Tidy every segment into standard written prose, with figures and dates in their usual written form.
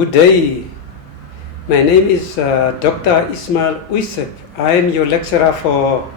Good day. My name is Dr. Ismail Uisep. I am your lecturer for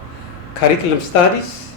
Curriculum Studies.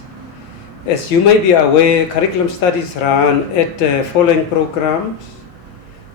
As you may be aware, Curriculum Studies run at the following programs: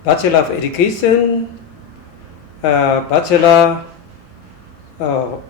Bachelor of Education, Bachelor of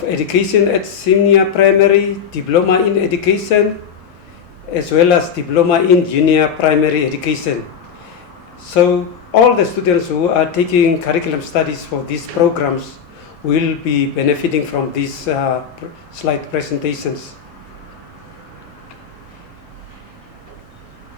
Education at Senior Primary, Diploma in Education, as well as Diploma in Junior Primary Education. So all the students who are taking curriculum studies for these programs will be benefiting from these slide presentations.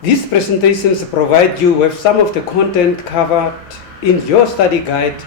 These presentations provide you with some of the content covered in your study guide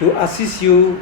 to assist you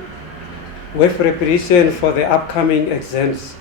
with preparation for the upcoming exams.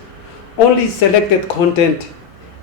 Only selected content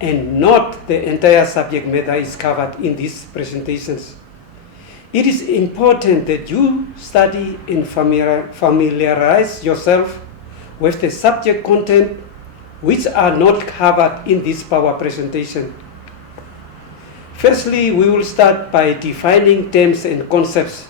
and not the entire subject matter is covered in these presentations. It is important that you study and familiarize yourself with the subject content which are not covered in this PowerPoint presentation. Firstly, we will start by defining terms and concepts.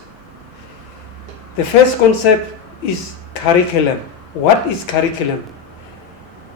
The first concept is curriculum. What is curriculum?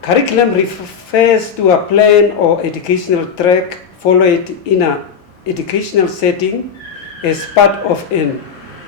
Curriculum refers to a plan or educational track followed in an educational setting as part of a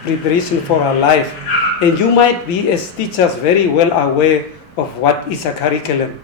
preparation for our life. And you might be, as teachers, very well aware of what is a curriculum.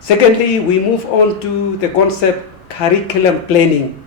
Secondly, we move on to the concept curriculum planning.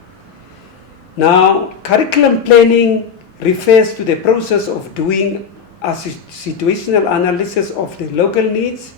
Now, curriculum planning refers to the process of doing a situational analysis of the local needs,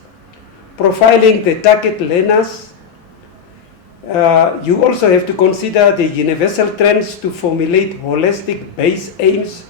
profiling the target learners. You also have to consider the universal trends to formulate holistic base aims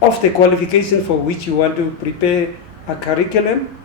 of the qualification for which you want to prepare a curriculum,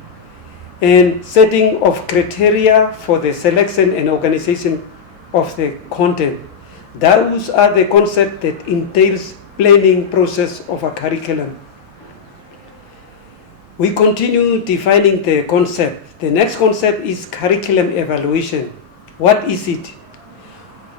and setting of criteria for the selection and organization of the content. Those are the concepts that entails planning process of a curriculum. We continue defining the concept. The next concept is curriculum evaluation. What is it?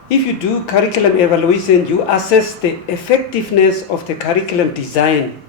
If you do curriculum evaluation, you assess the effectiveness of the curriculum design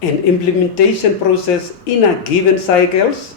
and implementation process in a given cycles.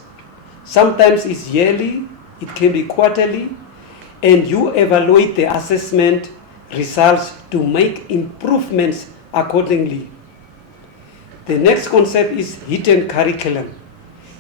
Sometimes it's yearly, it can be quarterly, and you evaluate the assessment results to make improvements accordingly. The next concept is hidden curriculum.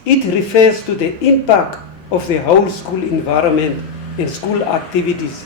It refers to the impact of the whole school environment and school activities.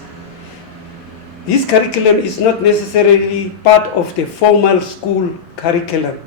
This curriculum is not necessarily part of the formal school curriculum,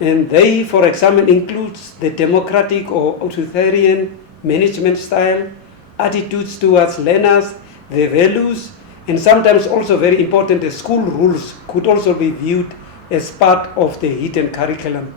and they, for example, includes the democratic or authoritarian management style, attitudes towards learners, the values, and sometimes also very important, the school rules could also be viewed as part of the hidden curriculum.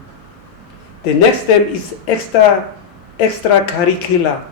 The next term is extracurricular.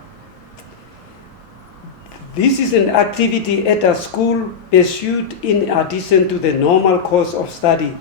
This is an activity at a school pursued in addition to the normal course of study,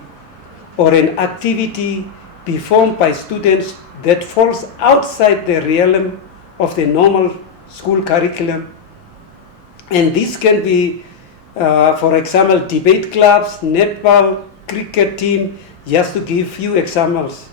or an activity performed by students that falls outside the realm of the normal school curriculum. And this can be, for example, debate clubs, netball, cricket team, just to give few examples.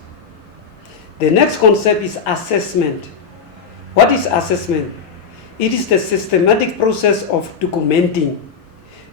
The next concept is assessment. What is assessment? It is the systematic process of documenting,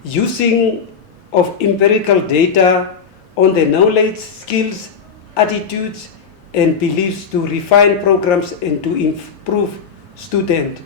using of empirical data on the knowledge, skills, attitudes, and beliefs to refine programs and to improve students.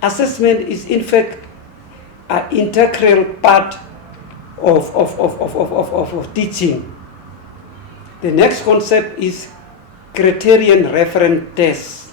Assessment is in fact an integral part of teaching. The next concept is Criterion reference test.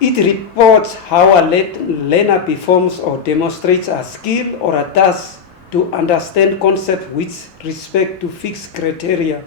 It reports how a learner performs or demonstrates a skill or a task to understand concepts with respect to fixed criteria.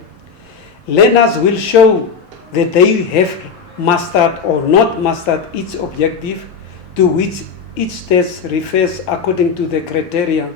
Learners will show that they have mastered or not mastered each objective to which each test refers according to the criteria.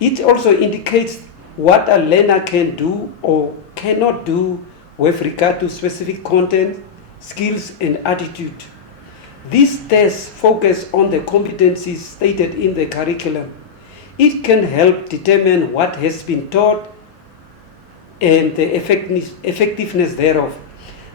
It also indicates what a learner can do or cannot do with regard to specific content, skills, and attitude. These tests focus on the competencies stated in the curriculum. It can help determine what has been taught and the effectiveness thereof.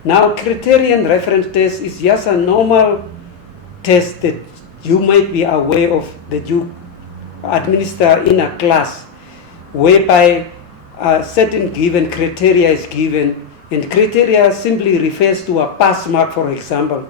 Now, Criterion reference test is just a normal test that you might be aware of, that you administer in a class, whereby a certain given criteria is given, and criteria simply refers to a pass mark, for example.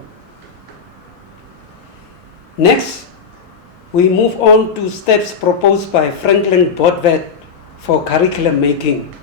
Next, we move on to steps proposed by Franklin Bobbit for curriculum making.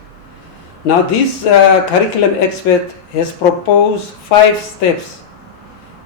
Now, this curriculum expert has proposed 5 steps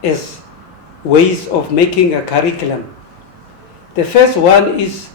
as ways of making a curriculum. The first one is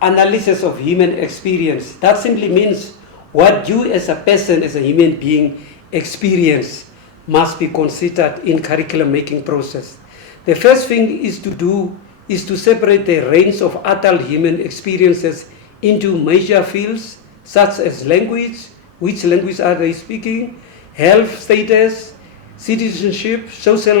analysis of human experience. That simply means what you as a person, as a human being, experience must be considered in curriculum making process. The first thing is to separate the range of adult human experiences into major fields such as language, which language are they speaking, health status, citizenship, social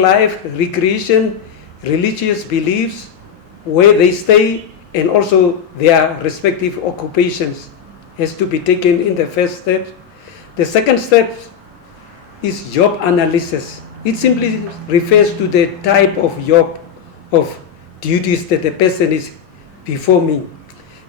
life, recreation, religious beliefs, where they stay, and also their respective occupations has to be taken in the first step. The second step is job analysis. It simply refers to the type of job, of duties that the person is performing.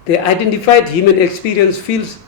The identified human experience fields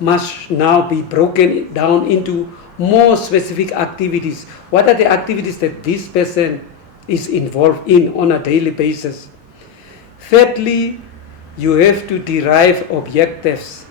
must now be broken down into more specific activities. What are the activities that this person is involved in on a daily basis? Thirdly, you have to derive objectives.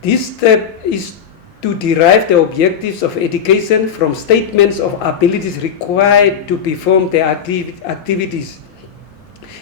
This step is to derive the objectives of education from statements of abilities required to perform the activities.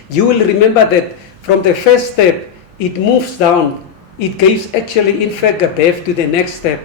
You will remember that from the first step, it moves down. It gives actually, in fact, a birth to the next step.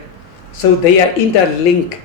So they are interlinked.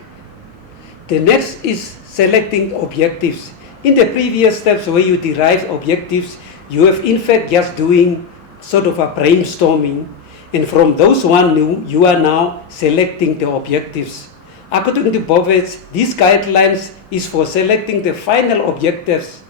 The next is selecting objectives. In the previous steps where you derive objectives, you have in fact just doing sort of a brainstorming. And from those you are now selecting the objectives. According to Bobbit, these guidelines is for selecting the final objectives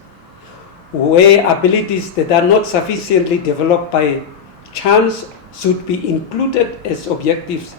where abilities that are not sufficiently developed by chance should be included as objectives.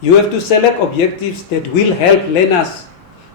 You have to select objectives that will help learners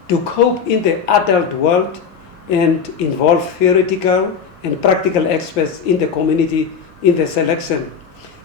to cope in the adult world and involve theoretical and practical experts in the community in the selection.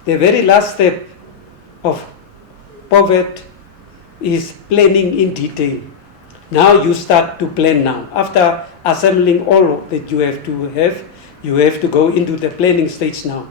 The very last step of Bobbit is planning in detail. Now you start to plan now. After assembling all that you have to go into the planning stage now.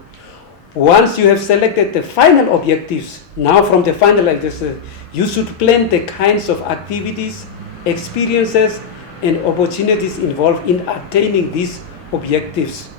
Once you have selected the final objectives, now from the final objectives, you should plan the kinds of activities, experiences, and opportunities involved in attaining these objectives.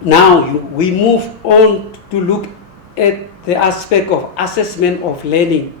Now we move on to look at the aspect of assessment of learning.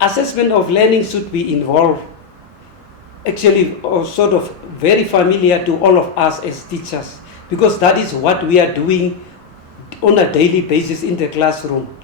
Assessment of learning should be involved, actually sort of very familiar to all of us as teachers, because that is what we are doing on a daily basis in the classroom.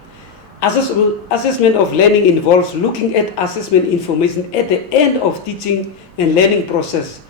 Assessment of learning involves looking at assessment information at the end of teaching and learning process.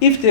If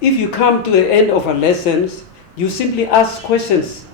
you come to the end of a lesson, you simply ask questions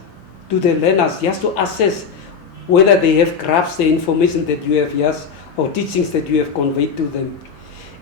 to the learners just to assess whether they have grasped the information that you have just, or teachings that you have conveyed to them.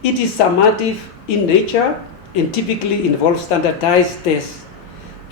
It is summative in nature and typically involves standardized tests.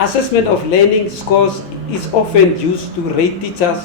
Assessment of learning scores is often used to rate teachers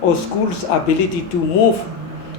or schools' ability to move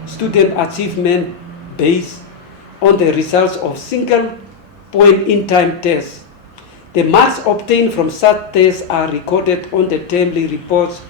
student achievement based on the results of single point in time tests. The marks obtained from such tests are recorded on the termly reports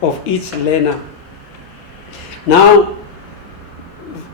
of each learner. Now,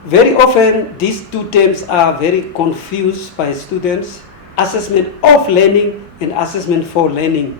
very often these two terms are very confused by students: assessment of learning and assessment for learning.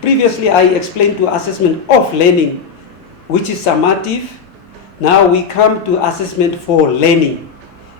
Previously, I explained to assessment of learning, which is summative. Now we come to assessment for learning.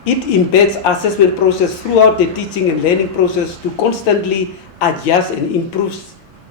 It embeds assessment process throughout the teaching and learning process to constantly adjust and improve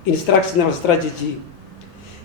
instructional strategy.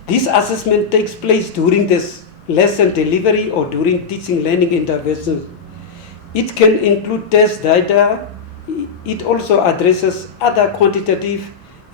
This assessment takes place during this lesson delivery or during teaching learning interventions. It can include test data. It also addresses other quantitative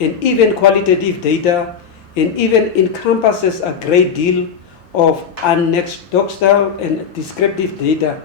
and even qualitative data, and even encompasses a great deal of anecdotal and descriptive data.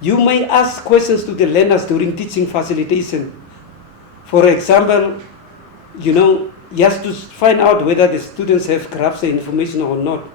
You may ask questions to the learners during teaching facilitation. For example, just to find out whether the students have grasped the information or not.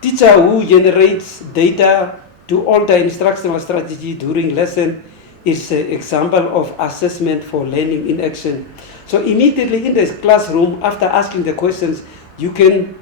Teacher who generates data to alter instructional strategy during lesson is an example of assessment for learning in action. So immediately in the classroom, after asking the questions, you can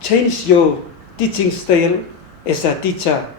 change your teaching style as a teacher,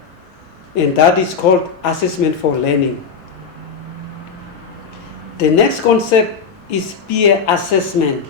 and that is called assessment for learning. The next concept is peer assessment.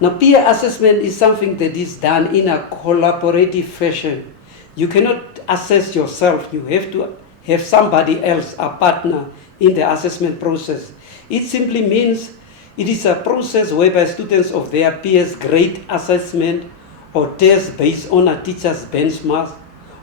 Now, peer assessment is something that is done in a collaborative fashion. You cannot assess yourself. You have to have somebody else, a partner, in the assessment process. It simply means it is a process whereby students of their peers grade assessment or tests based on a teacher's benchmark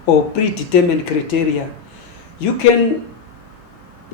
or predetermined criteria. You can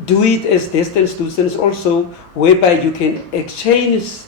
do it as distance students also, whereby you can exchange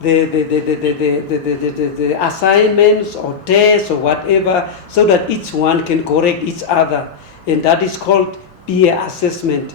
the assignments or tests or whatever, so that each one can correct each other, and that is called peer assessment.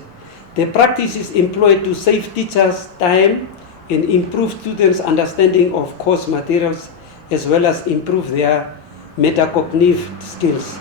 The practice is employed to save teachers time and improve students' understanding of course materials, as well as improve their metacognitive skills.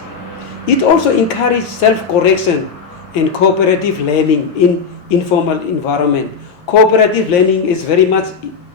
It also encourages self-correction and cooperative learning in informal environment. Cooperative learning is very much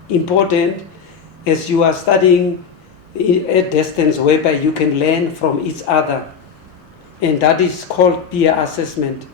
important as you are studying at distance, whereby you can learn from each other, and that is called peer assessment.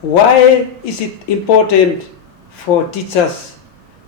Why is it important for teachers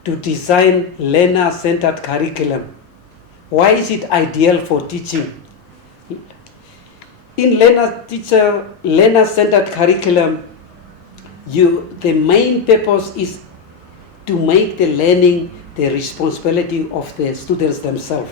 to design learner-centered curriculum? Why is it ideal for teaching? In learner-centered curriculum, the main purpose is to make the learning the responsibility of the students themselves,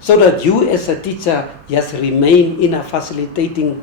so that you as a teacher just remain in a facilitating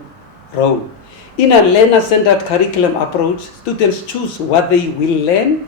role. In a learner-centered curriculum approach, students choose what they will learn,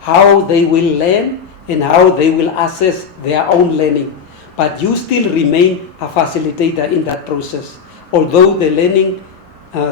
how they will learn, and how they will assess their own learning. But you still remain a facilitator in that process, although the learning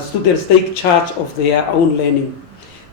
students take charge of their own learning.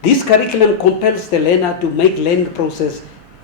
This curriculum compels the learner to make learning process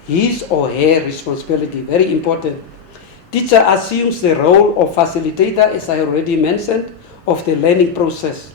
his or her responsibility. Very important. Teacher assumes the role of facilitator, as I already mentioned, of the learning process.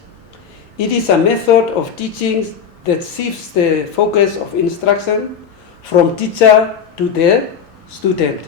It is a method of teaching that shifts the focus of instruction from teacher to the student.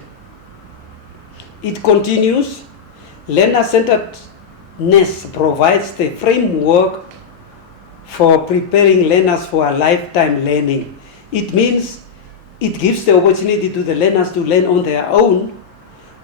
It continues, learner-centeredness provides the framework for preparing learners for a lifetime learning. It means it gives the opportunity to the learners to learn on their own.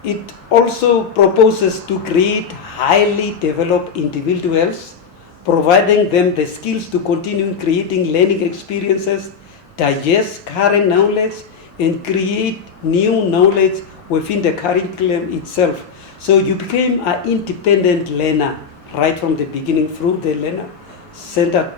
It also proposes to create highly developed individuals, providing them the skills to continue creating learning experiences, digest current knowledge, and create new knowledge within the curriculum itself. So you became an independent learner right from the beginning through the learner-centered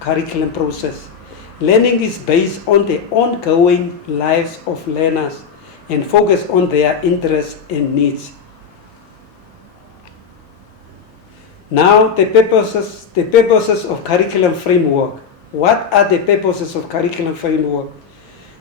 curriculum process. Learning is based on the ongoing lives of learners and focus on their interests and needs. Now, the purposes of curriculum framework. What are the purposes of curriculum framework?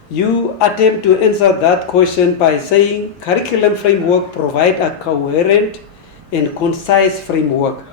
You attempt to answer that question by saying curriculum framework provide a coherent and concise framework.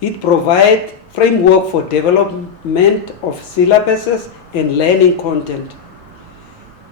It provides framework for development of syllabuses and learning content.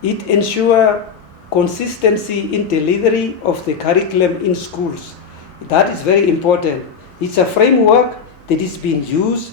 It ensures consistency in delivery of the curriculum in schools. That is very important. It's a framework that is being used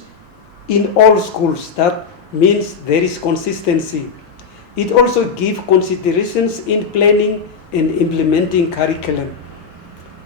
in all schools. That means there is consistency. It also gives considerations in planning and implementing curriculum.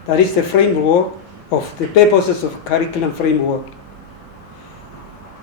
That is the framework of the purposes of curriculum framework.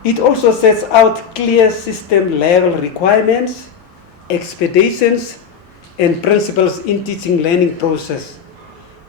It also sets out clear system level requirements, expectations, and principles in teaching learning process.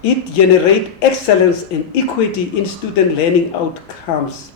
It generates excellence and equity in student learning outcomes.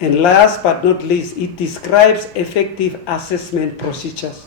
And last but not least, it describes effective assessment procedures.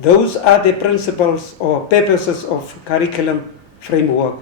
Those are the principles or purposes of curriculum framework.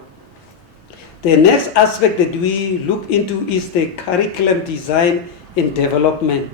The next aspect that we look into is the curriculum design and development.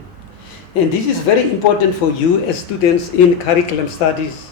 And this is very important for you as students in curriculum studies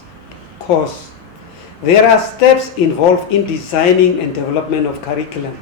course. There are steps involved in designing and development of curriculum.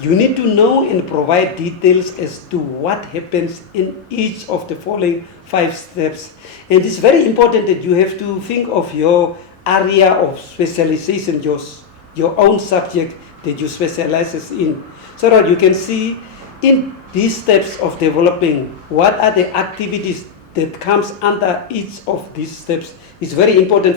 You need to know and provide details as to what happens in each of the following 5 steps. And it's very important that you have to think of your area of specialization, your own subject that you specialize in, so that you can see in these steps of developing what are the activities that comes under each of these steps. It's very important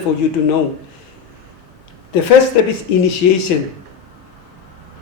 for you to know. The first step is initiation,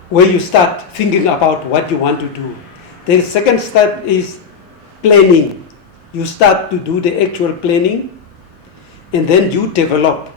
where you start thinking about what you want to do. The second step is planning. You start to do the actual planning, and then you develop.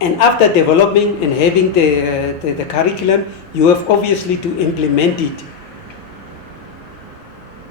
And after developing and having the curriculum, you have obviously to implement it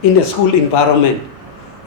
in a school environment.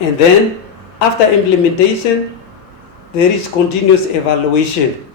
And then after implementation, there is continuous evaluation.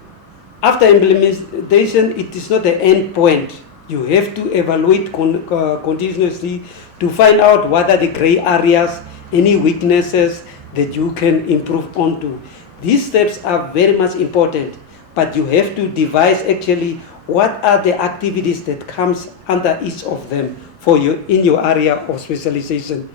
After implementation, it is not the end point. You have to evaluate continuously to find out what are the gray areas, any weaknesses that you can improve onto. These steps are very much important, but you have to devise actually what are the activities that comes under each of them for you in your area of specialization.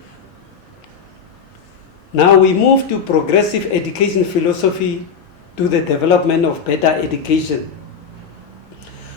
Now we move to progressive education philosophy, to the development of better education.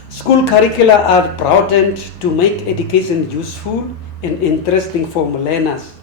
School curricula are broadened to make education useful and interesting for learners.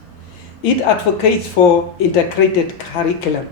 It advocates for integrated curriculum.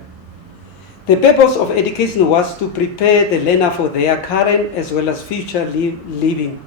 The purpose of education was to prepare the learner for their current as well as future living.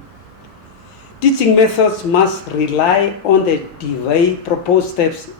Teaching methods must rely on the DeVay proposed steps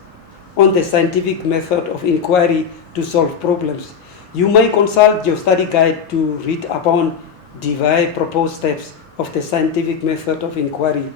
on the scientific method of inquiry to solve problems. You may consult your study guide to read upon DeVay proposed steps of the scientific method of inquiry.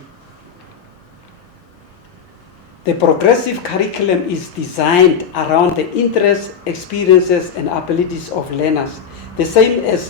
The progressive curriculum is designed around the interests, experiences, and abilities of learners, the same as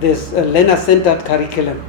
this learner-centered curriculum.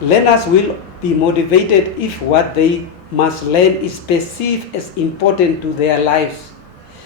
Learners will be motivated if what they must learn is perceived as important to their lives.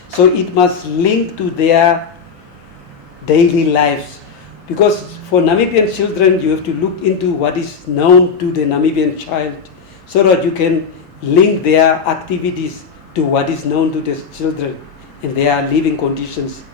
So it must link to their daily lives. Because for Namibian children, you have to look into what is known to the Namibian child, so that you can link their activities to what is known to the children and their living conditions.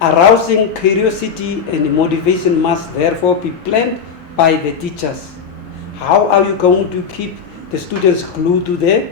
Arousing curiosity and motivation must therefore be planned by the teachers. How are you going to keep the students glued to the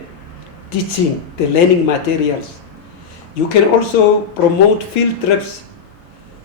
teaching, the learning materials? You can also promote field trips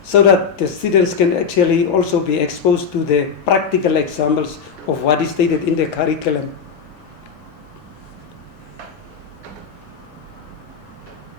so that the students can actually also be exposed to the practical examples of what is stated in the curriculum.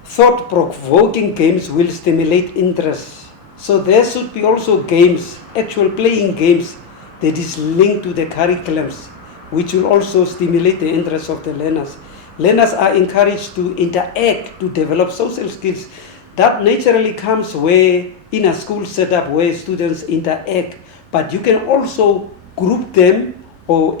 Thought-provoking games will stimulate interest. So there should be also games, actual playing games that is linked to the curriculums, which will also stimulate the interest of the learners. Learners are encouraged to interact, to develop social skills. That naturally comes where in a school setup where students interact, but you can also group them or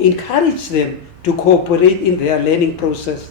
encourage them to cooperate in their learning process.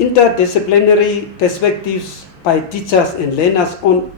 Interdisciplinary perspectives by teachers and learners on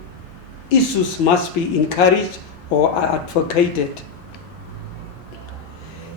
issues must be encouraged or advocated.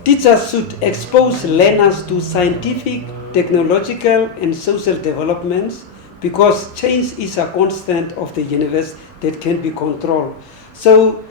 Teachers should expose learners to scientific, technological, and social developments, because change is a constant of the universe that can be controlled. So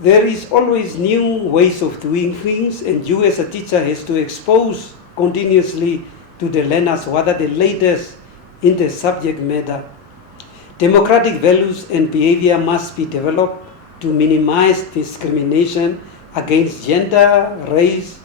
there is always new ways of doing things, and you as a teacher has to expose continuously to the learners what are the latest in the subject matter. Democratic values and behavior must be developed to minimize discrimination against gender, race,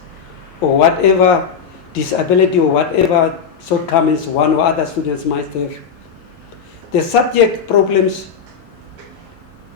or whatever disability or whatever shortcomings one or other students might have. The subject problems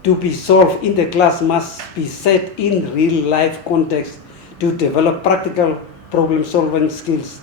to be solved in the class must be set in real life context to develop practical problem solving skills.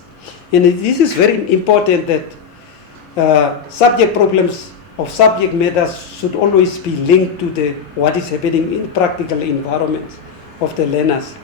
And this is very important, that subject problems of subject matters should always be linked to what is happening in practical environments of the learners.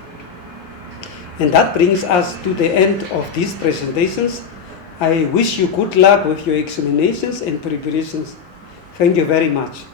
And that brings us to the end of these presentations. I wish you good luck with your examinations and preparations. Thank you very much.